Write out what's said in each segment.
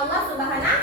Allah Subhanahu ya.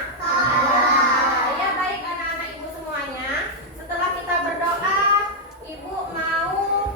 Baik anak-anak ibu semuanya, setelah kita berdoa, ibu mau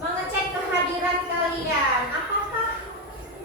mengecek kehadiran kalian. Apakah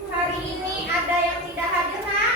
hari ini ada yang tidak hadir, Nak?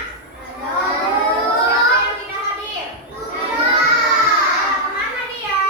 Siapa yang tidak hadir? Kemana dia?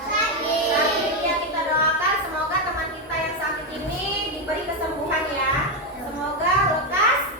Sakit. Ya, kita doakan semoga teman kita yang sakit ini diberi kesembuhan ya. Semoga lekas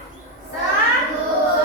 sembuh.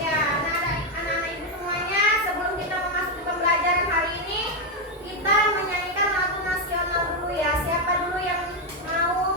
Iya, anak-anak ibu semuanya, sebelum kita memasuki pembelajaran hari ini, kita menyanyikan lagu nasional dulu ya. Siapa dulu yang mau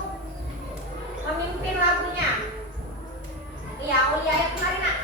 memimpin lagunya? Iya, Aulia ya, kemarin Nak.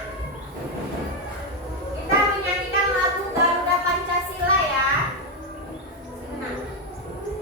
Kita menyanyikan lagu Garuda Pancasila ya. Nah,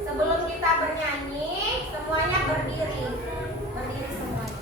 sebelum kita bernyanyi, semuanya berdiri. Berdiri semuanya.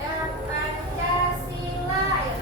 Garuda Pancasila ya.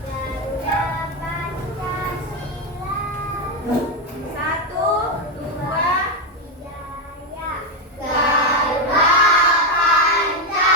Garuda Pancasila. 1, 2, 3 ya. Garuda Pancasila.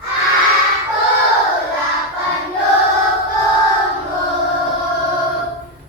Akulah pendukungmu.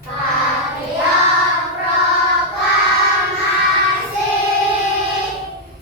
Patriot proklamasi.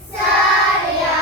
Sedia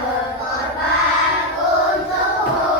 berkorban untukmu.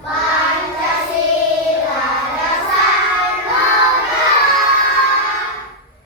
Pancasila dasar negara.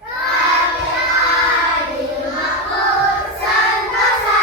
Rakyat adil makmur sentosa.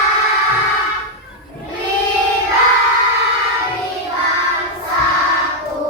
Bidari bangsaku.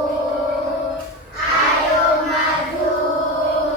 Ayo maju,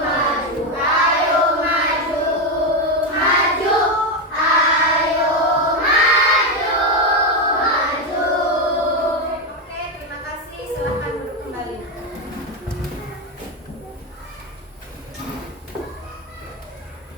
maju, ayo maju, maju, ayo maju, maju. Oke, terima kasih. Silakan duduk kembali.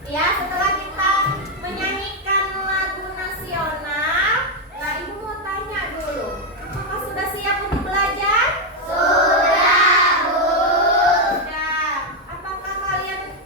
Ya, setelah kita menyanyikan lagu nasional, nah ibu mau tanya dulu, apakah sudah siap untuk belajar? Sudah, Bu. Sudah. Apakah kalian,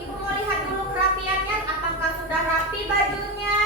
ibu mau lihat dulu kerapiannya, apakah sudah rapi bajunya?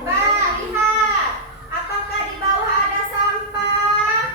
Coba lihat, apakah di bawah ada sampah?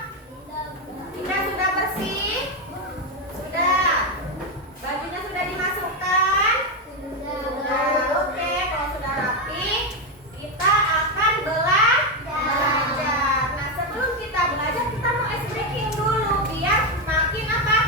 Tidak, sudah bersih? Sudah. Bajunya sudah dimasukkan? Sudah. Oke, kalau sudah rapi, kita akan belajar. Nah, sebelum kita belajar, kita mau ice breaking dulu biar makin apa?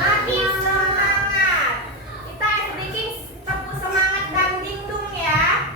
Makin semangat. Kita ice breaking tepuk semangat dan dingdung ya.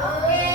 Oke.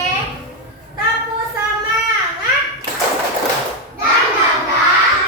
Tepuk semangat. Dan dangdang.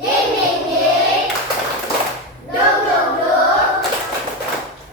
Ding ding ding. Dung dung dung.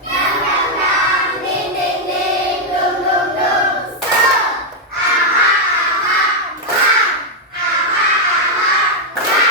Dang dang dang. Ding ding ding. Dung dung dung. Se. Aha aha. Ma. Aha aha. Ma.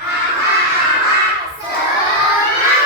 Aha aha. Semangat.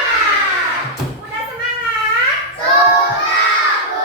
Udah semangat? Sudah, Bu.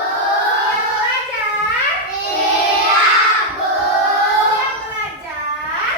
Siap belajar? Siap, Bu. Siap belajar?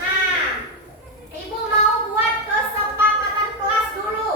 Nah, ibu mau buat kesepakatan kelas dulu.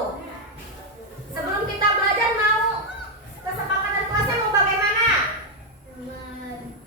Sebelum kita belajar, mau kesepakatan kelasnya mau bagaimana?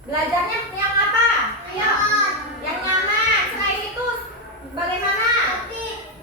Belajarnya yang apa? Ayo. Yang nyaman. Selain itu bagaimana?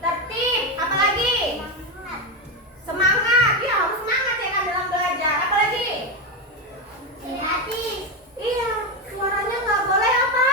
Tertib. Apa lagi? Semangat. Ya, harus semangat ya kan dalam belajar. Apa lagi? Kreatif. Iya, suaranya nggak boleh apa?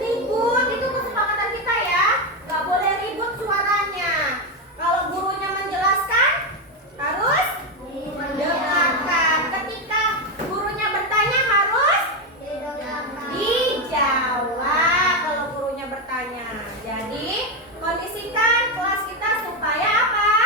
Ribut. Itu kesepakatan kita ya. Nggak boleh ribut suaranya. Kalau gurunya menjelaskan, harus mendengarkan. Ketika gurunya bertanya, harus dijawab kalau gurunya bertanya. Jadi, kondisikan kelas kita supaya apa?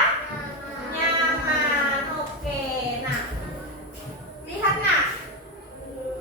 Nyaman. Oke. Nah, lihat Nak.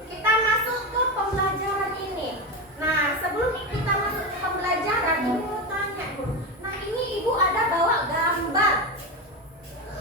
Kita masuk ke pembelajaran ini. Nah, sebelum kita masuk ke pembelajaran, ibu mau tanya dulu. Nah, ini ibu ada bawa gambar.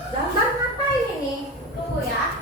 Gambar ngapain ini? Tunggu ya.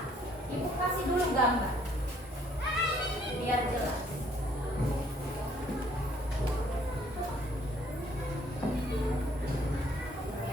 Ibu kasih dulu gambar. Biar jelas.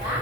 Ya.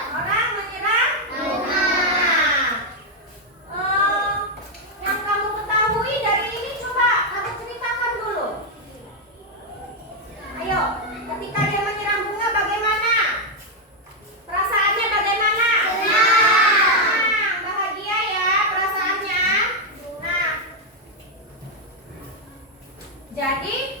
Jadi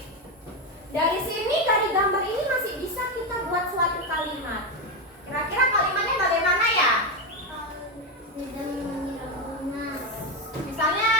dari sini, dari gambar ini masih bisa kita buat suatu kalimat. Kira-kira kalimatnya bagaimana ya? Misalnya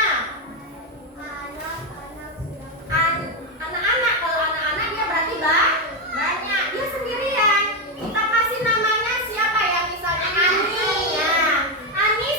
anak-anak, kalau anak-anak dia berarti banyak, dia sendirian. Kita kasih namanya siapa ya? Misalnya Ani ya. Ani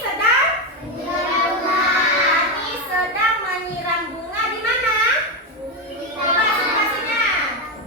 sedang menyiram bunga di mana? Coba kasihnya.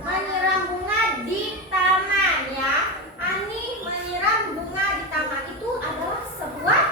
Menyiram bunga di taman ya. Ani menyiram bunga di taman, itu adalah sebuah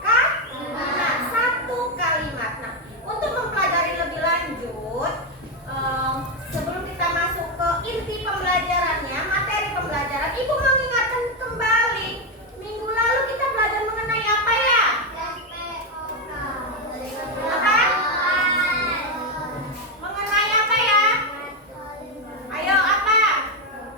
kalimat, satu kalimat. Nah, untuk mempelajari lebih lanjut, sebelum kita masuk ke inti pembelajarannya, materi pembelajaran, Ibu mengingatkan kembali minggu lalu kita belajar mengenai apa ya? Apa? Mengenai apa ya? Ayo apa?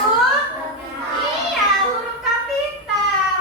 Huruf? Iya, huruf kapital.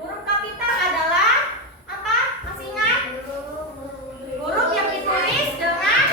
Huruf kapital adalah apa? Masih ingat? Huruf yang ditulis dengan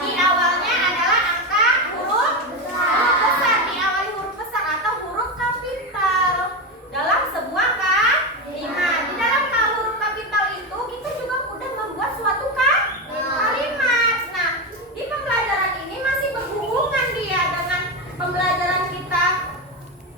di awalnya adalah angka huruf besar, diawali huruf besar atau huruf kapital dalam sebuah kalimat. Di dalam huruf kapital itu kita juga mudah membuat suatu kalimat. Nah, di pembelajaran ini masih berhubungan dia dengan pembelajaran kita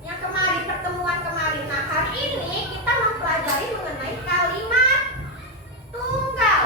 yang kemarin, pertemuan kemarin. Nah, hari ini kita mempelajari mengenai kalimat tunggal.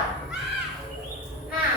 Nah,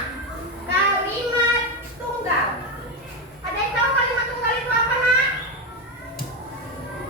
kalimat tunggal. Ada yang tahu kalimat tunggal itu apa, Nak?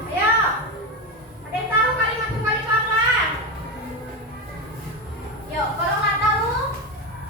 Ayo. Ada yang tahu kalimat tunggal itu apa? Yuk, kalau nggak tahu,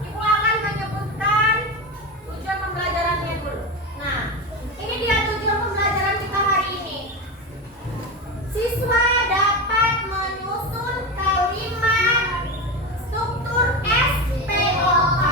Ibu akan menyebutkan tujuan pembelajarannya dulu. Nah, ini dia tujuan pembelajaran kita hari ini. Siswa dapat menyusun kalimat struktur SPOK,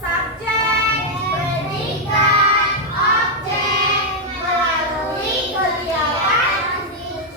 subjek, predikat, objek, melalui kegiatan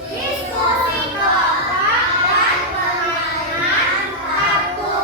diskusi kelompok dan permainan kartu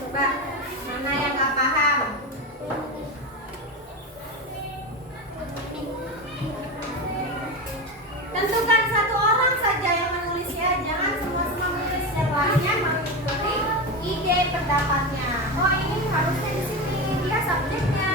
Coba, mana yang nggak paham? Tentukan satu orang saja yang menulisnya, jangan semua-semua menulis. Yang lainnya mengikuti ide pendapatnya. Oh ini harusnya di sini, dia subjeknya.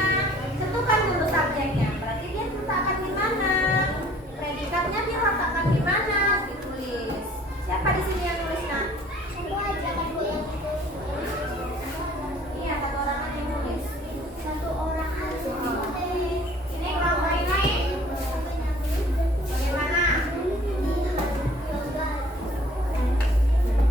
Tentukan dulu subjeknya. Berarti dia letakkan di mana? Predikatnya dia letakkan di mana? Ditulis. Siapa di sini yang nulis nak? Satu aja kan Bu yang itu. Iya, satu orang aja yang nulis. Satu orang aja. Ini kelompok ini bagaimana?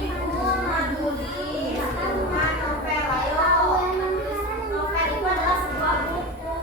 Ibu menulis tentang novel. Ayo, novel itu adalah sebuah buku.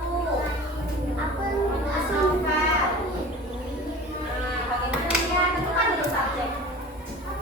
Apa yang Novel. Nah, bagaimana dia? Tentukan dulu subjek.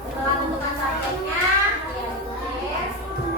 Setelah tentukan subjeknya, dia tulis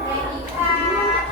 predikat,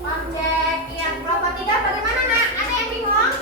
objek. Yang kelompok 3 bagaimana nak? Ada yang bingung?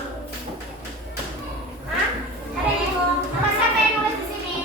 Hah? Ada yang bingung? Coba siapa yang nulis di sini?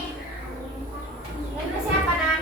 Yang nulis siapa nak?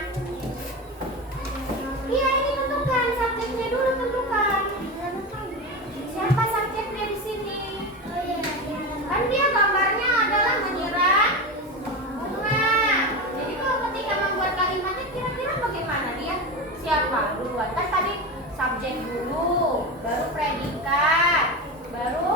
Iya ini tentukan subjeknya dulu, tentukan. Siapa subjeknya di sini? Kan dia gambarnya adalah menyerang bunga. Jadi kalau ketika membuat kalimatnya kira-kira bagaimana dia? Siapa duluan? Kan tadi subjek dulu, baru predikat, baru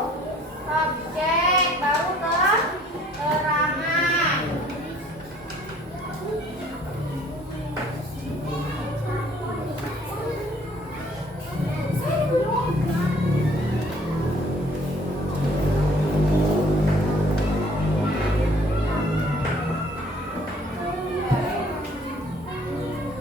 objek, baru keterangan.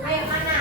Ayo mana?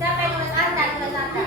Siapa yang nulis? Anda, nulis Anda.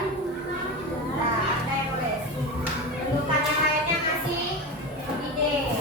Nah, Anda yang nulis. Tentukan yang lainnya kasih ide.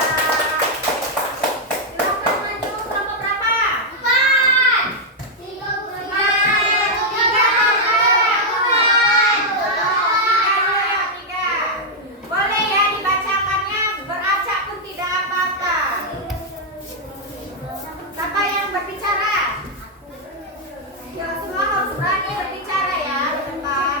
lagi berbicara ya di depan.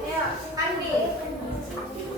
Yuk, Andi.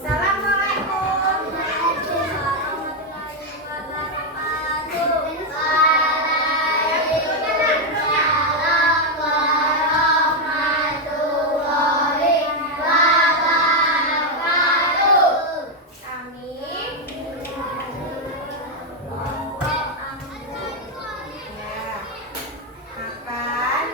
Assalamualaikum.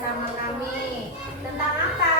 Sama kami tentang apa?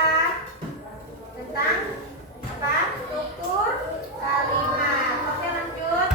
Tentang apa? Struktur kalimat. Oke, lanjut.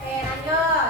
Oke, lanjut.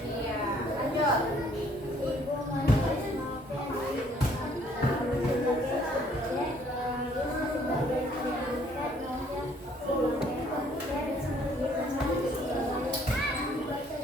Iya, lanjut.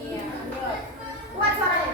Iya, lanjut. Kuat suaranya.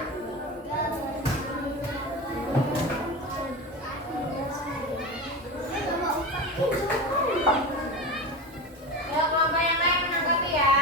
Ayo kelompok yang lain menanggapi ya.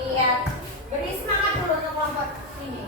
Iya, beri semangat dulu untuk kelompok ini.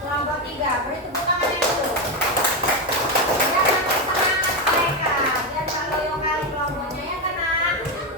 Kelompok 3, beri tepuk tangannya dulu. Biar makin semangat mereka, biar kalau yang kali kelompoknya ya tenang.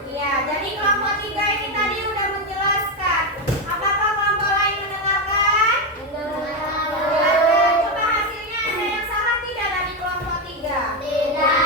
Iya, jadi kelompok 3 ini tadi udah menjelaskan. Apakah kelompok lain mendengarkan? Mendengarkan. Coba hasilnya ada yang salah tidak dari kelompok 3? Tidak.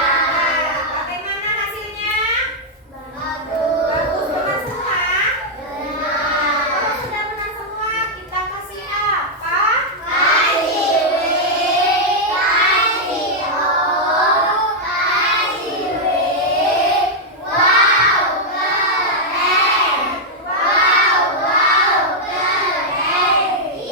Bagaimana hasilnya? Bagus, benar semua? Kalau sudah benar semua, kita kasih apa? Oke,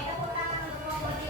tepuk tangan untuk kelompok 3.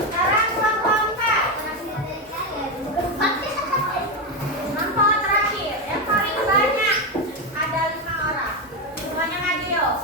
Sekarang kelompok 4. Kelompok terakhir, yang paling banyak ada 5 orang. Semuanya maju yuk.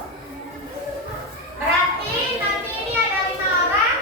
Berarti nanti ini ada 5 orang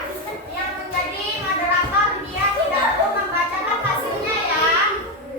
yang menjadi moderator, dia tidak perlu membacakan hasilnya ya.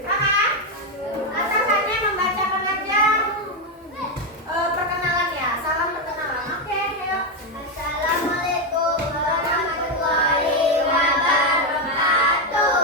Paham? Atasannya membacakan aja perkenalan ya. Salam perkenalan. Oke, ayo. Assalamualaikum warahmatullahi wabarakatuh.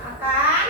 Akan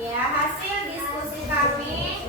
ya hasil diskusi kami.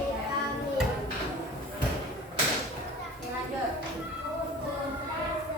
Oke, lanjut.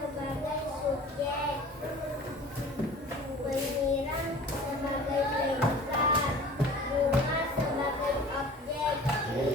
Sebagai subjek, penyirang sebagai predikat, bunga sebagai objek,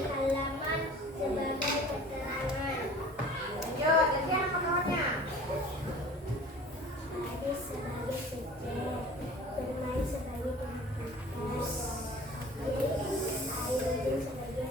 halaman sebagai keterangan, Lanjut, jadi apa kawannya? hadis sebagai subjek, bermain sebagai predikat, air hujan sebagai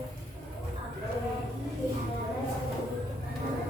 objek, di halaman sebagai keterangan.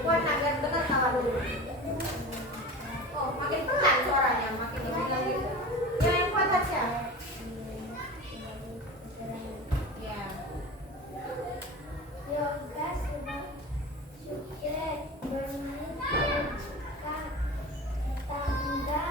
Kuat agar benar kawan dulu. Oh, makin pelan suaranya, makin dibilang gitu. Ya, yang kuat aja. Ya. Yoga sebagai subjek, bermain predikat, tanda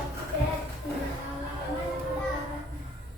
objek, di halaman keterangan.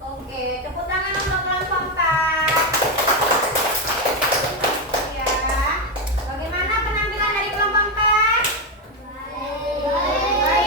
Oke, tepuk tangan untuk kelompok 4. Ya. Bagaimana penampilan dari kelompok 4? Baik.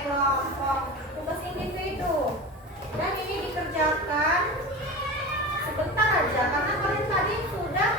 kelompok, tugas individu. Dan ini dikerjakan sebentar aja karena kalian tadi sudah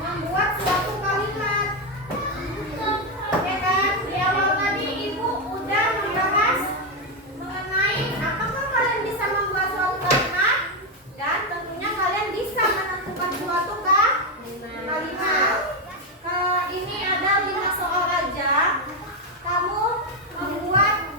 membuat suatu kalimat. Ya kan? Di awal tadi Ibu udah membahas mengenai apakah kalian bisa membuat suatu kalimat dan tentunya kalian bisa menentukan suatu kalimat. Ini ada 5 soal aja. Kamu membuat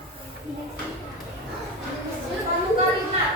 suatu kalimat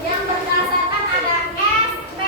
yang berdasarkan ada S, P,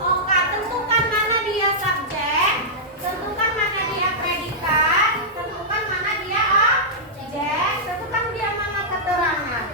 O, K. Tentukan mana dia subjek, tentukan mana dia predikat, tentukan mana dia objek, tentukan dia mana keterangan.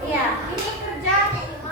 Iya, ini kerja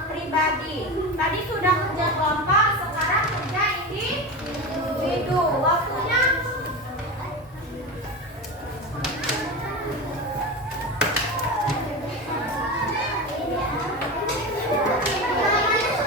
pribadi. Tadi sudah kerja kelompok, sekarang kerja individu. Waktunya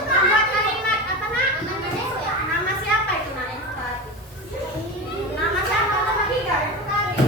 membuat kalimat apa nak? Nama siapa itu nak yang suka hati? Nama siapa? Nama tiga yang suka hati.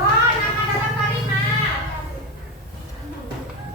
Oh, nama dalam kalimat.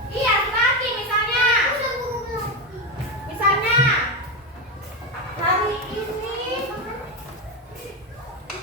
Iya, suka hati misalnya. Misalnya hari ini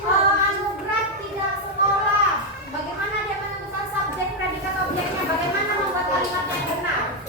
Anugrah tidak sekolah. Bagaimana dia menentukan subjek, predikat, objeknya? Bagaimana membuat kalimatnya yang benar?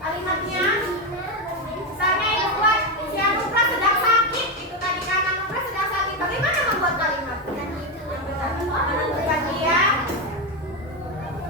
Kalimatnya, misalnya Ibu buat si Anugrah sedang sakit. Itu tadi kan Anugrah sedang sakit. Bagaimana membuat kalimatnya yang benar? Menentukan dia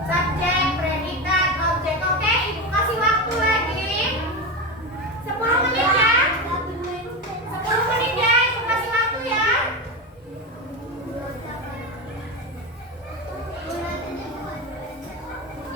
subjek, predikat, objek. Oke, Ibu kasih waktu lagi 10 menit ya. 10 menit ya, Ibu kasih waktu ya.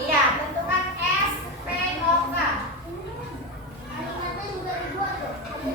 Iya, tentukan S, P, O, K.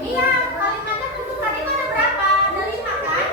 Iya, kalimatnya tentukan ini ada berapa? Ada 5 kan?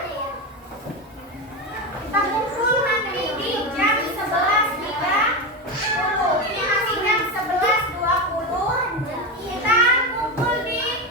Kita kumpul nanti di jam 11.30. Ini masih jam 11.20. Kita kumpul di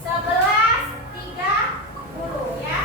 11.30 ya.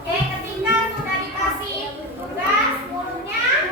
Oke, ketika sudah dikasih tugas mulutnya,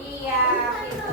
iya gitu.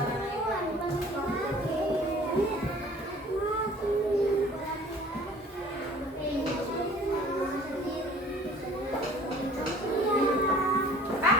Apa?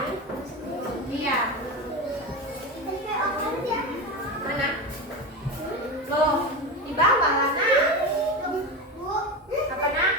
Iya. Mana? Loh, di bawah lah nak. Apa nak?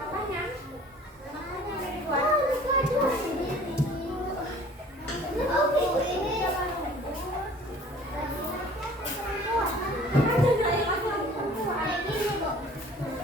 Apanya?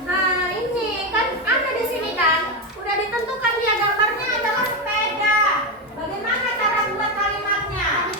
Nah ini kan ada di sini kan, udah ditentukan dia gambarnya adalah sepeda. Bagaimana cara buat kalimatnya?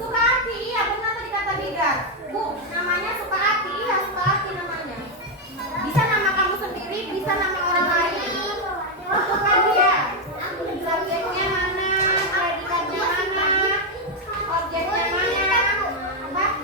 Suka hati, iya benar tadi kata Bigar. Bu, namanya suka hati, iya suka hati namanya. Bisa nama kamu sendiri, bisa nama orang lain. Tentukan dia. Subjeknya mana, predikatnya mana, objeknya mana. Apa?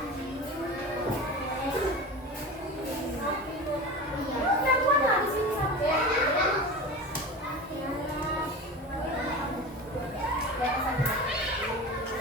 Udah buat lah di sini subjek.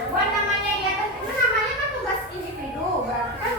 Buat namanya dia kan, itu namanya kan tugas individu, berarti kan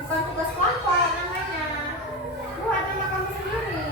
bukan tugas kelompok namanya. Buat nama kamu sendiri.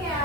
Iya.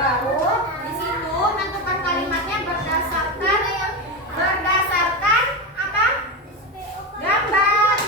Baru di situ menentukan kalimatnya berdasarkan apa? Gambar.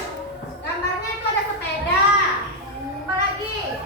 Gambarnya itu ada sepeda. Apalagi?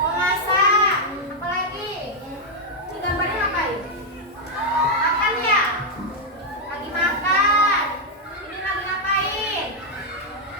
Memasak. Apalagi? Ini gambarnya ngapain? Makan ya? Lagi makan. Ini lagi ngapain?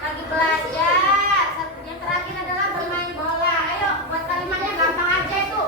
Lagi belajar. Yang terakhir adalah bermain bola. Ayo buat kalimatnya gampang aja itu.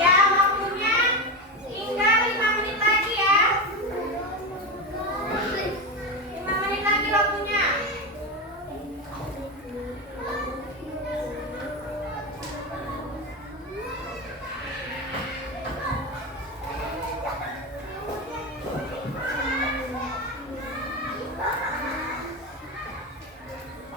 Ya, waktunya tinggal 5 menit lagi ya. 5 menit lagi waktunya.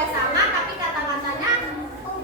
boleh sama, tapi kata-katanya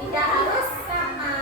tidak harus sama.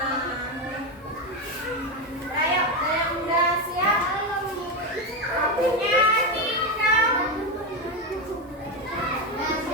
Ayo, ada yang udah siap? Waktunya tinggal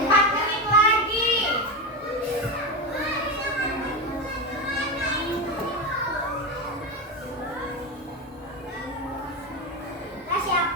4 menit lagi. Udah siap.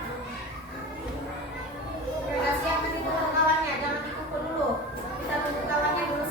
Udah siap, nanti tunggu kawannya, jangan dikumpul dulu. Kita tunggu kawannya dulu.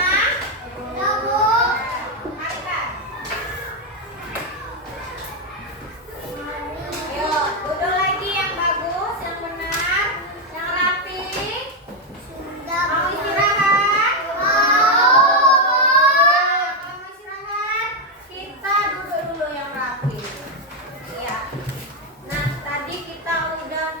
Nah, tadi kita udah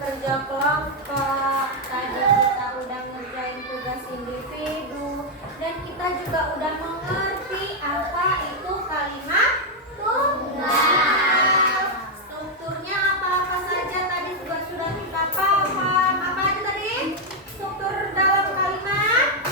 kerja kelompok, tadi kita udah ngerjain tugas individu, dan kita juga udah mengerti apa itu kalimat tunggal. Strukturnya apa-apa saja tadi juga sudah kita paham. Apa aja tadi? Struktur dalam kalimat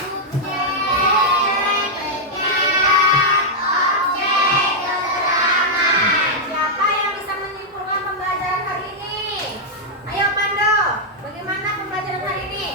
siapa yang bisa menyimpulkan pembelajaran hari ini? Ayo Pando, bagaimana pembelajaran hari ini?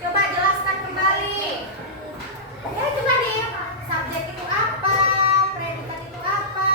Coba jelaskan kembali. Ya coba nih, subjek itu apa? Predikat itu apa?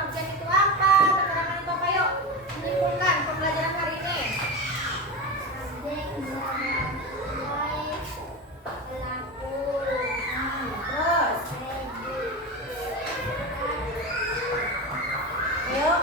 Objek itu apa? Keterangan itu apa? Yuk, menyimpulkan pembelajaran hari ini. Terus, yuk.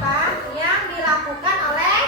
Apa yang dilakukan oleh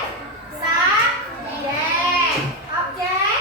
subjek? Objek.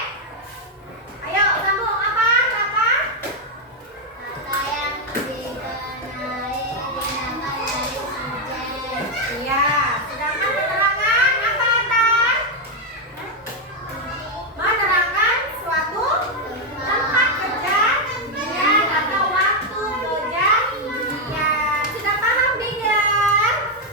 Ayo sambung apa? Apa? Iya,